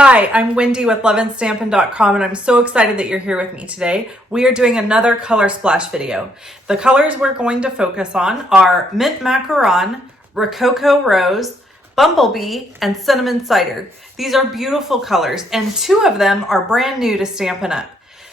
Hi, I'm Wendy with loveandstampin.com and I'm so excited that you're here with me today. We are doing another color splash video. The colors we're going to focus on are Mint Macaron, Rococo Rose, Bumblebee, and Cinnamon Cider. These are beautiful colors and two of them are brand new to Stampin' Up.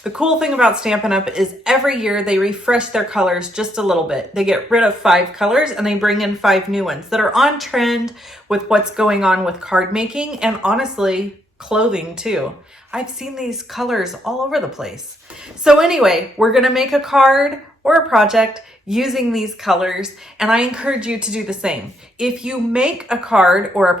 The cool thing about Stampin' Up is every year they refresh their colors just a little bit. They get rid of 5 colors and they bring in 5 new ones that are on trend with what's going on with card making and honestly, clothing too. I've seen these colors all over the place. So anyway, we're gonna make a card or a project using these colors, and I encourage you to do the same. If you make a card or a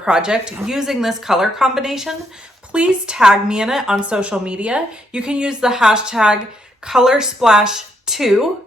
project using this color combination, please tag me in it on social media. You can use the hashtag ColorSplash2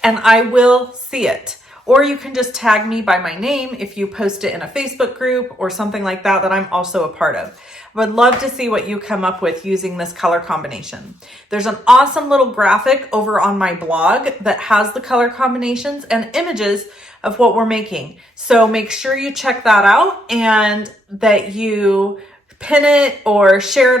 and I will see it. Or you can just tag me by my name if you post it in a Facebook group or something like that that I'm also a part of. I would love to see what you come up with using this color combination. There's an awesome little graphic over on my blog that has the color combinations and images of what we're making. So make sure you check that out and that you pin it or share it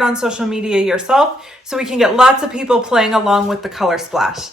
on social media yourself so we can get lots of people playing along with the color splash.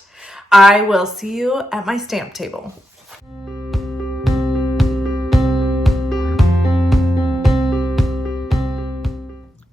I will see you at my stamp table.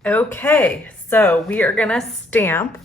Okay, so we are gonna stamp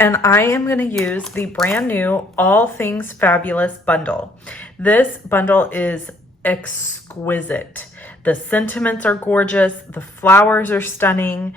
and I am gonna use the brand new All Things Fabulous bundle. This bundle is exquisite. The sentiments are gorgeous. The flowers are stunning.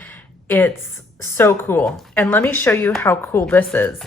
It's so cool. And let me show you how cool this is.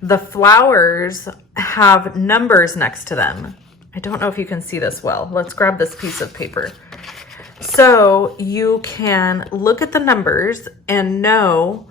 The flowers have numbers next to them. I don't know if you can see this well. Let's grab this piece of paper. So you can look at the numbers and know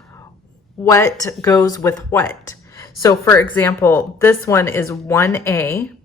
what goes with what. So for example, this one is 1A.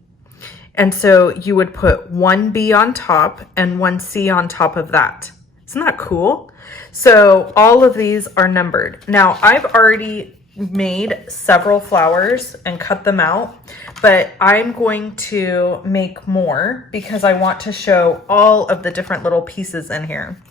And so you would put 1B on top and 1C on top of that. Isn't that cool? So all of these are numbered. Now I've already made several flowers and cut them out, but I'm going to make more because I want to show all of the different little pieces in here.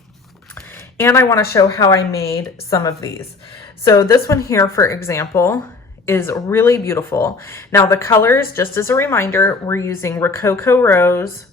And I want to show how I made some of these. So this one here, for example, is really beautiful. Now the colors, just as a reminder, we're using Rococo Rose,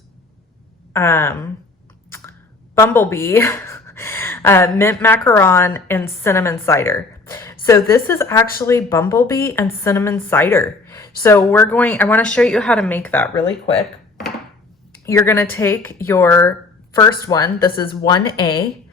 Bumblebee, Mint Macaron, and Cinnamon Cider. So this is actually Bumblebee and Cinnamon Cider. So I want to show you how to make that really quick. You're going to take your first one, this is 1A,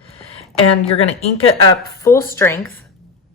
and you're going to ink it up full strength,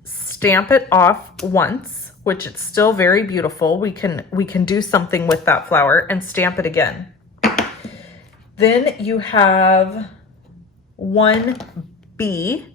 stamp it off once, which it's still very beautiful. We can do something with that flower and stamp it again. Then you have 1B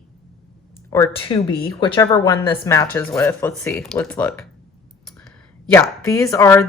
or 2B, whichever one this matches with. Let's see, let's look. Yeah, these are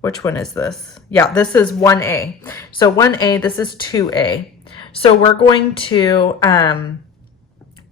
which one is this? Yeah, this is 1A. So 1A, this is 2A. So we're going to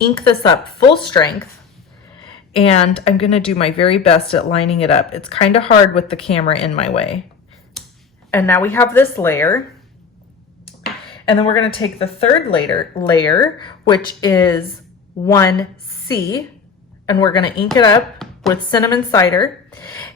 ink this up full strength, and I'm gonna do my very best at lining it up. It's kind of hard with the camera in my way. And now we have this layer. And then we're gonna take the third layer, which is 1C, and we're gonna ink it up with Cinnamon Cider.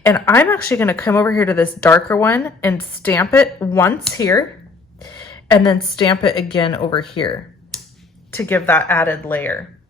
And I'm actually gonna come over here to this darker one and stamp it once here, and then stamp it again over here to give that added layer.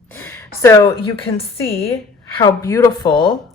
So you can see how beautiful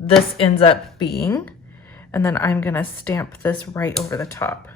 this ends up being. And then I'm gonna stamp this right over the top.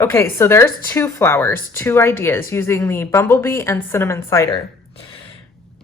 Okay, so there's 2 flowers, 2 ideas using the Bumblebee and Cinnamon Cider.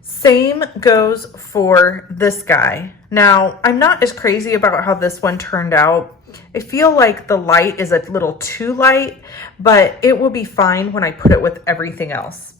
Same goes for this guy. Now, I'm not as crazy about how this one turned out. I feel like the light is a little too light, but it will be fine when I put it with everything else.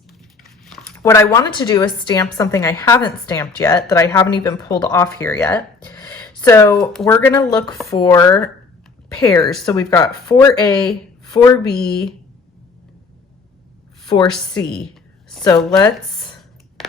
What I wanted to do is stamp something I haven't stamped yet, that I haven't even pulled off here yet. So we're gonna look for pairs. So we've got 4A, 4B, 4C. So let's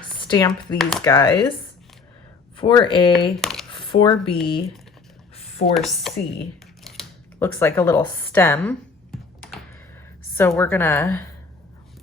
stamp these guys. 4A, 4B, 4C. Looks like a little stem. So we're gonna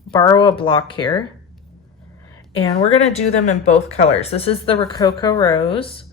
borrow a block here. And we're gonna do them in both colors. This is the Rococo Rose.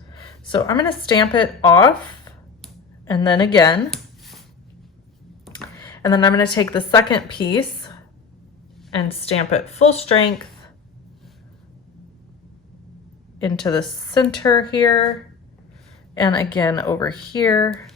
So I'm gonna stamp it off and then again. And then I'm gonna take the second piece and stamp it full strength into the center here. And again over here.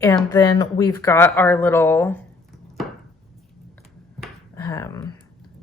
And then we've got our little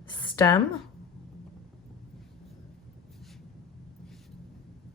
stem.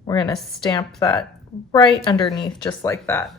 We're gonna stamp that right underneath just like that.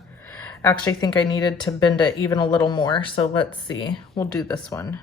I actually think I needed to bend it even a little more, so let's see. We'll do this one.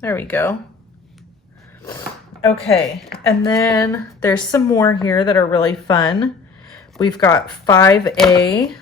There we go. Okay, and then there's some more here that are really fun. We've got 5A.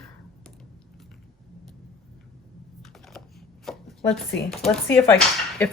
Let's see if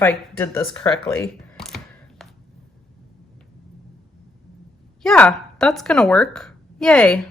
I did this correctly. Yeah, that's gonna work. Yay.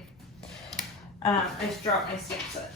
I just dropped my stamp set.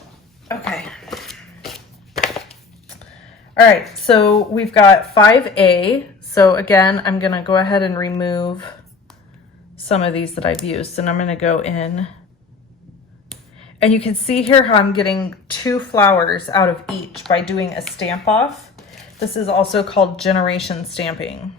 Okay. All right, so we've got 5A. So again, I'm gonna go ahead and remove some of these that I've used, and I'm gonna go in. And you can see here how I'm getting 2 flowers out of each by doing a stamp off. This is also called generation stamping.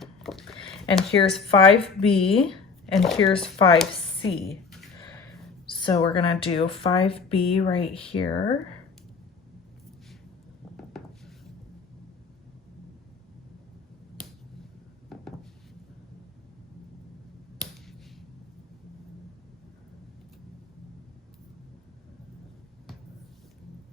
And here's 5B and here's 5C. So we're gonna do 5B right here.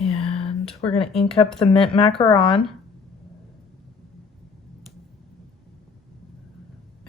And we're going to ink up the mint macaron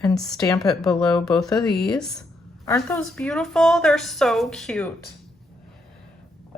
and stamp it below both of these. Aren't those beautiful? They're so cute.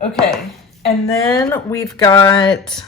Okay, and then we've got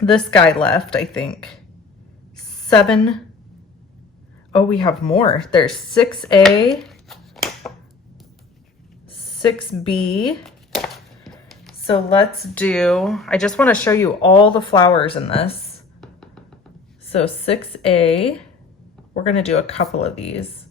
this guy left, I think. 7. Oh, we have more. There's 6A, 6B. So let's do, I just want to show you all the flowers in this. So 6A, we're going to do a couple of these.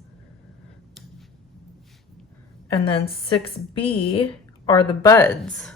And then 6B are the buds.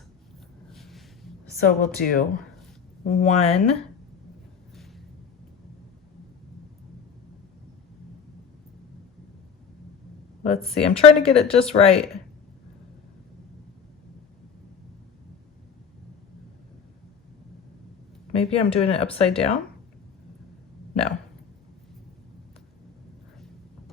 So we'll do 1, let's see, I'm trying to get it just right. Maybe I'm doing it upside down? No.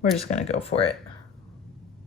We're just gonna go for it.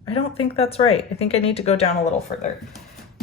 I don't think that's right. I think I need to go down a little further.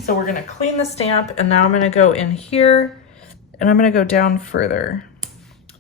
So we're gonna clean the stamp, and now I'm gonna go in here and I'm gonna go down further.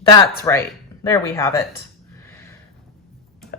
That's right. There we have it.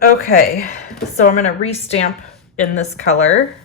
Okay, so I'm gonna restamp in this color,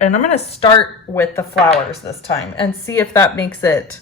and I'm gonna start with the flowers this time and see if that makes it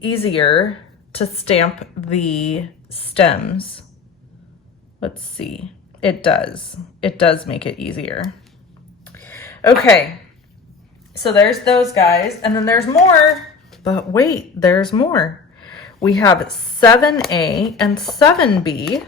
easier to stamp the stems. Let's see. It does. It does make it easier. Okay, so there's those guys, and then there's more, but wait, there's more. We have 7A and 7B.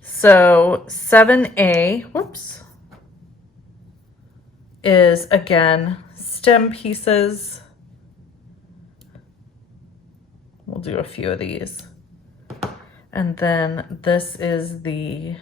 So 7A, whoops, is again stem pieces. We'll do a few of these. And then this is the,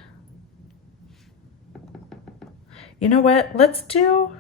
you know what, let's do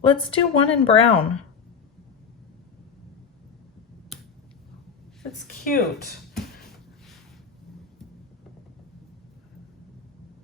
one in brown. It's cute.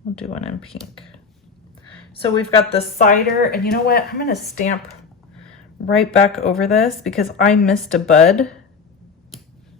We'll do one in pink. So we've got the cider, and you know what? I'm gonna stamp right back over this because I missed a bud.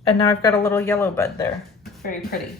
And now I've got a little yellow bud there. Very pretty.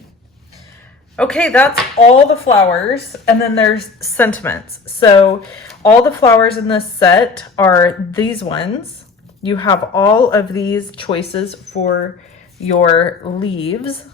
Okay, that's all the flowers. And then there's sentiments. So all the flowers in this set are these ones. You have all of these choices for your leaves.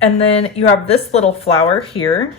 And then you have this little flower here.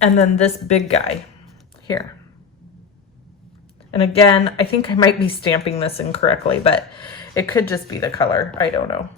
And then this big guy here. And again, I think I might be stamping this incorrectly, but it could just be the color. I don't know.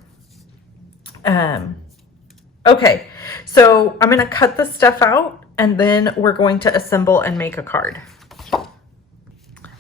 Okay, so I'm gonna cut this stuff out and then we're going to assemble and make a card.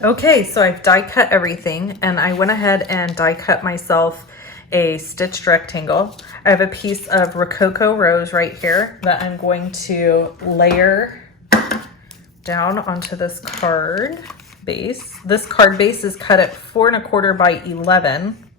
Okay, so I've die cut everything and I went ahead and die cut myself a stitched rectangle. I have a piece of Rococo rose right here that I'm going to layer down onto this card base. This card base is cut at 4 1/4 by 11.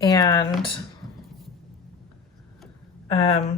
And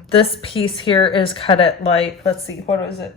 this piece here is cut at like, let's see, what was it?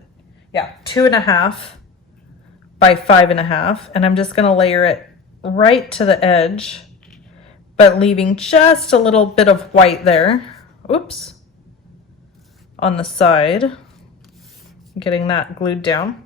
Yeah, 2 1/2 by 5 1/2. And I'm just gonna layer it right to the edge, but leaving just a little bit of white there. Oops. On the side. Getting that glued down.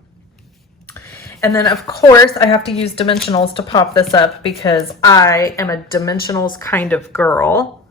And then of course I have to use dimensionals to pop this up because I am a dimensionals kind of girl.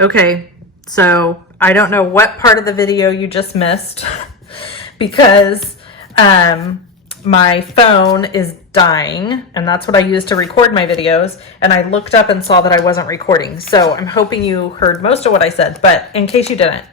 Okay, so I don't know what part of the video you just missed because my phone is dying and that's what I use to record my videos, and I looked up and saw that I wasn't recording. So I'm hoping you heard most of what I said, but in case you didn't,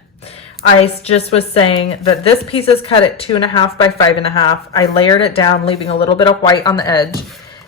I just was saying that this piece is cut at 2 1/2 by 5 1/2. I layered it down, leaving a little bit of white on the edge.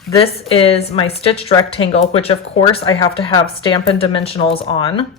This is my stitched rectangle, which of course I have to have Stampin' Dimensionals on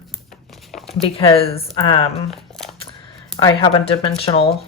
because I have a dimensional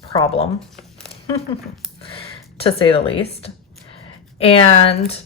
problem. To say the least. And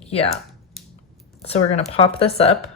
yeah, so we're gonna pop this up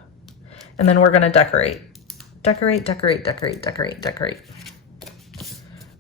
and then we're gonna decorate,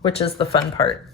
which is the fun part.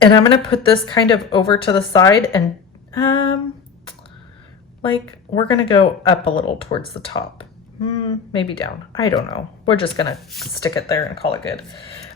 And I'm gonna put this kind of over to the side and like we're gonna go up a little towards the top. Maybe down. I don't know. We're just gonna stick it there and call it good.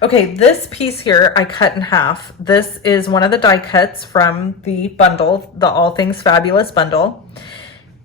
Okay, this piece here I cut in half. This is one of the die cuts from the bundle, the All Things Fabulous bundle.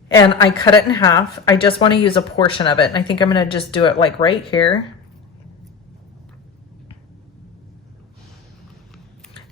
And I cut it in half. I just want to use a portion of it. And I think I'm gonna just do it like right here.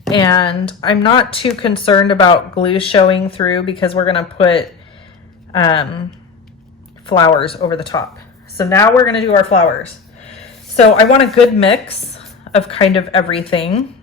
And I'm not too concerned about glue showing through because we're gonna put flowers over the top. So now we're gonna do our flowers. So I want a good mix of kind of everything.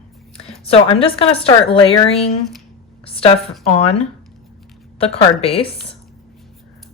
So I'm just gonna start layering stuff on the card base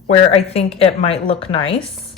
where I think it might look nice.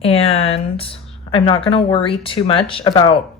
And I'm not gonna worry too much about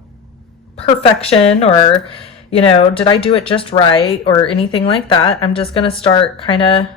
perfection or, you know, did I do it just right or anything like that. I'm just gonna start kind of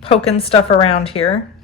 poking stuff around here.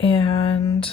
And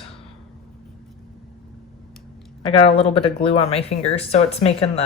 I got a little bit of glue on my fingers, so it's making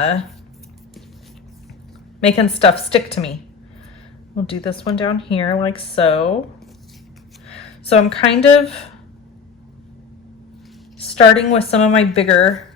stuff stick to me. We'll do this one down here like so. So I'm kind of starting with some of my bigger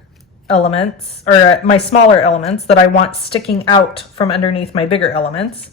elements or my smaller elements that I want sticking out from underneath my bigger elements.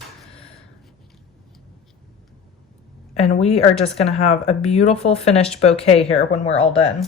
And we are just gonna have a beautiful finished bouquet here when we're all done.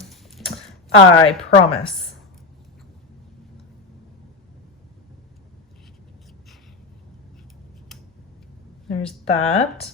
I promise. There's that.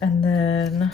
And then,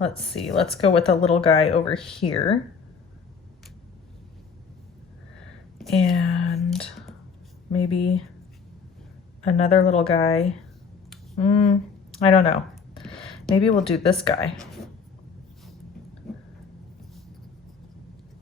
let's see, let's go with a little guy over here. And maybe another little guy. I don't know. Maybe we'll do this guy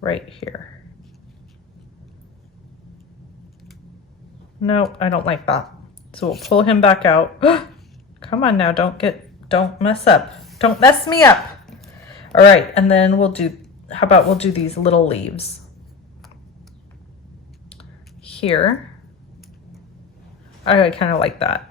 right here. No, I don't like that. So we'll pull him back out. Come on now, don't mess up. Don't mess me up. All right, and then we'll do, how about we'll do these little leaves here. I kind of like that.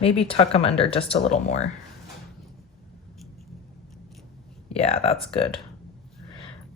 Maybe tuck them under just a little more. Yeah, that's good.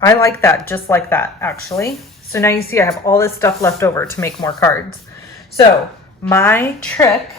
I like that, just like that, actually. So now you see I have all this stuff left over to make more cards. So my trick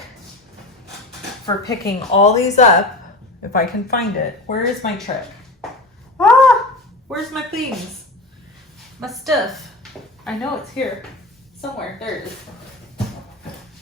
for picking all these up, if I can find it, where is my trick? Ah, where's my things? My stuff. I know it's here somewhere. There it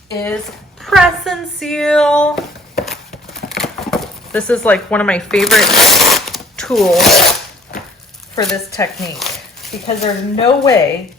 is press and seal. This is like one of my favorite tools for this technique because there's no way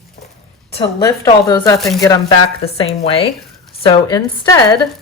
to lift all those up and get them back the same way. So instead,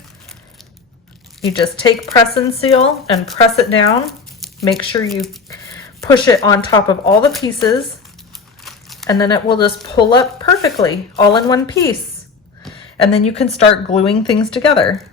you just take press and seal and press it down. Make sure you push it on top of all the pieces, and then it will just pull up perfectly all in one piece. And then you can start gluing things together.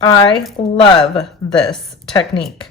I love this technique.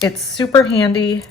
It's super handy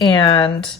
and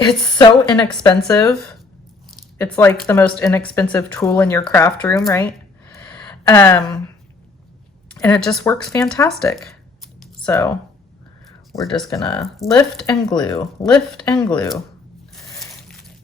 it's so inexpensive. It's like the most inexpensive tool in your craft room, right? And it just works fantastic. So we're just gonna lift and glue, lift and glue.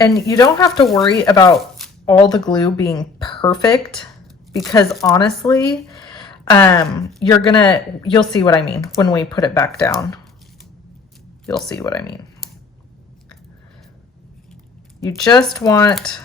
And you don't have to worry about all the glue being perfect because honestly, you'll see what I mean when we put it back down. You'll see what I mean. You just want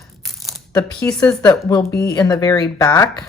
the pieces that will be in the very back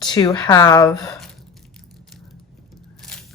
to have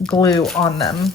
glue on them.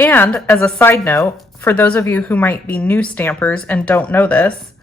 And as a side note, for those of you who might be new stampers and don't know this,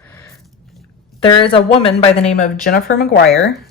there is a woman by the name of Jennifer McGuire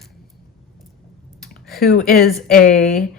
who is a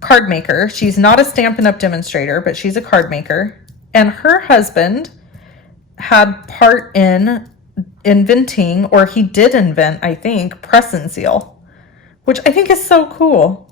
card maker. She's not a Stampin' Up! Demonstrator, but she's a card maker. And her husband had part in inventing, or he did invent, I think, press and seal, which I think is so cool.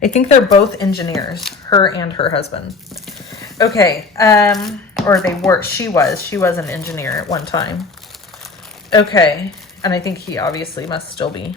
I think they're both engineers, her and her husband. Okay, or they were, she was an engineer at one time. Okay, and I think he obviously must still be.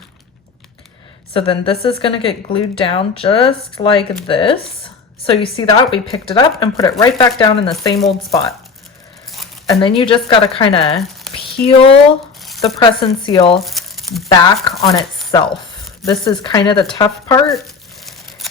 So then this is gonna get glued down just like this. So you see that? We picked it up and put it right back down in the same old spot. And then you just gotta kind of peel the press and seal back on itself. This is kind of the tough part,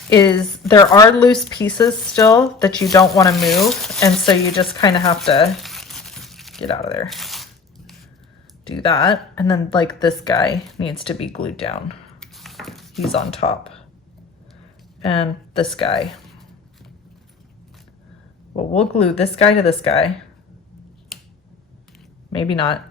is there are loose pieces still that you don't want to move, and so you just kind of have to get out of there. Do that, and then like this guy needs to be glued down. He's on top. And this guy. Well, we'll glue this guy to this guy. Maybe not.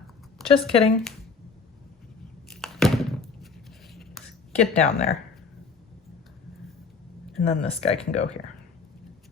Just kidding. Get down there. And then this guy can go here.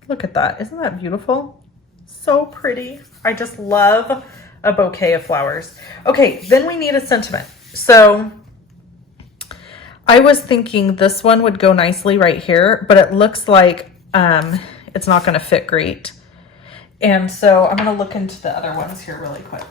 Look at that. Isn't that beautiful? So pretty. I just love a bouquet of flowers. Okay, then we need a sentiment. So I was thinking this one would go nicely right here, but it looks like it's not gonna fit great. And so I'm gonna look into the other ones here really quick.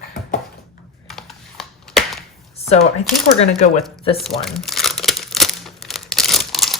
So I think we're gonna go with this one,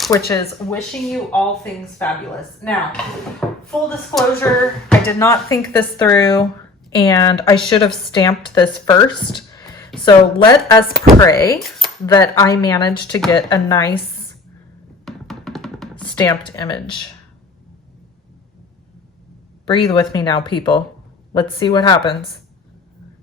which is wishing you all things fabulous. Now, full disclosure, I did not think this through and I should have stamped this first. So let us pray that I manage to get a nice stamped image. Breathe with me now, people. Let's see what happens.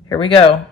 Here we go.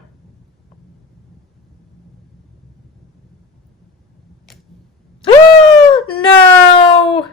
No!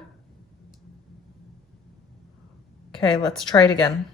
Okay, let's try it again.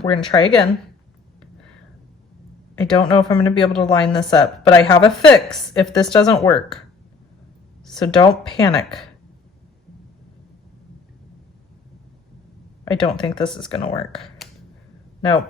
We're gonna try again. I don't know if I'm gonna be able to line this up, but I have a fix if this doesn't work. So don't panic. I don't think this is gonna work. No.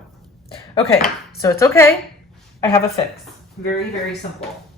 Okay, so it's okay. I have a fix. Very, very simple.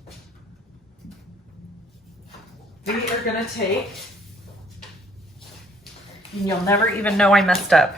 We are gonna take, and you'll never even know I messed up.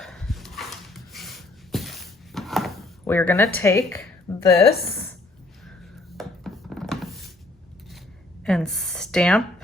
we're going to take this and stamp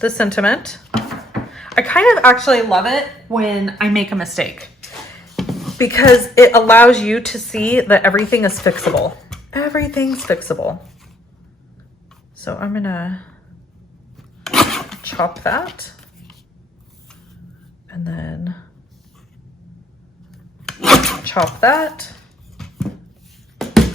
the sentiment. I kind of actually love it when I make a mistake because it allows you to see that everything is fixable. Everything's fixable. So I'm gonna chop that and then chop that.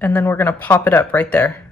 And then we're gonna pop it up right there.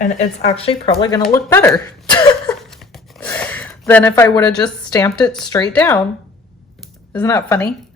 And it's actually probably gonna look better than if I would have just stamped it straight down. Isn't that funny?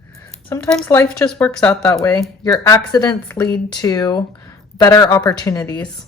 Sometimes life just works out that way. Your accidents lead to better opportunities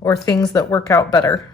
or things that work out better.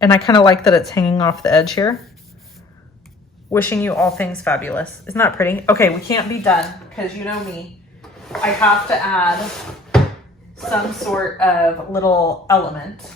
And I kind of like that it's hanging off the edge here. Wishing you all things fabulous. Isn't that pretty? Okay, we can't be done because you know me. I have to add some sort of little element.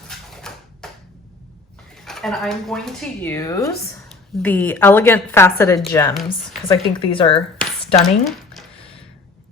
And I'm going to use the Elegant Faceted Gems because I think these are stunning.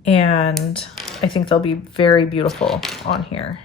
And I think they'll be very beautiful on here.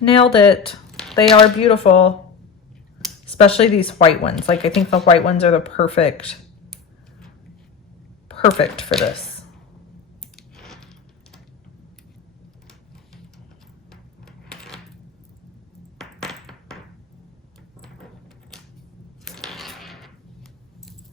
Nailed it. They are beautiful. Especially these white ones. Like I think the white ones are the perfect for this.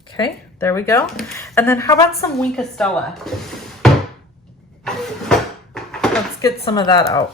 Okay, there we go. And then how about some Wink Estella? Let's get some of that out.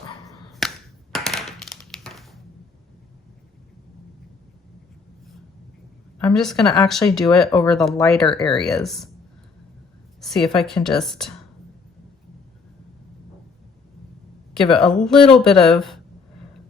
I'm just going to actually do it over the lighter areas. See if I can just give it a little bit of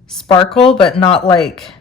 sparkle, but not like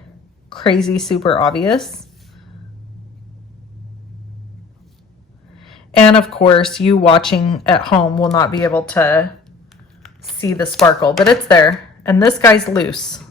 crazy super obvious. And of course, you watching at home will not be able to see the sparkle, but it's there. And this guy's loose.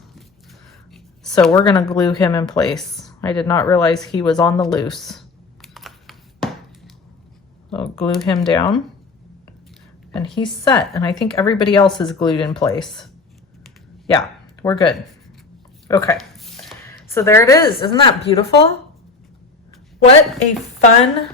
So we're going to glue him in place. I did not realize he was on the loose. So glue him down. And he's set. And I think everybody else is glued in place. Yeah, we're good. Okay. So there it is. Isn't that beautiful? What a fun,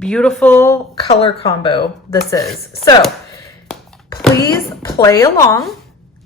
beautiful color combo this is. So please play along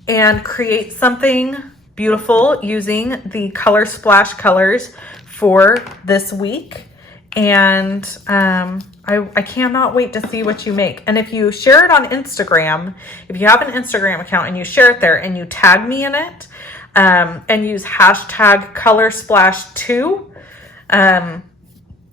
and create something beautiful using the Color Splash colors for this week. And I cannot wait to see what you make. And if you share it on Instagram, if you have an Instagram account and you share it there and you tag me in it and use hashtag ColorSplash2,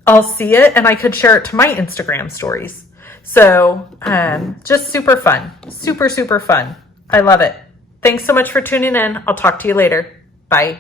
I'll see it and I could share it to my Instagram stories. So just super fun, super fun. I love it. Thanks so much for tuning in. I'll talk to you later. Bye.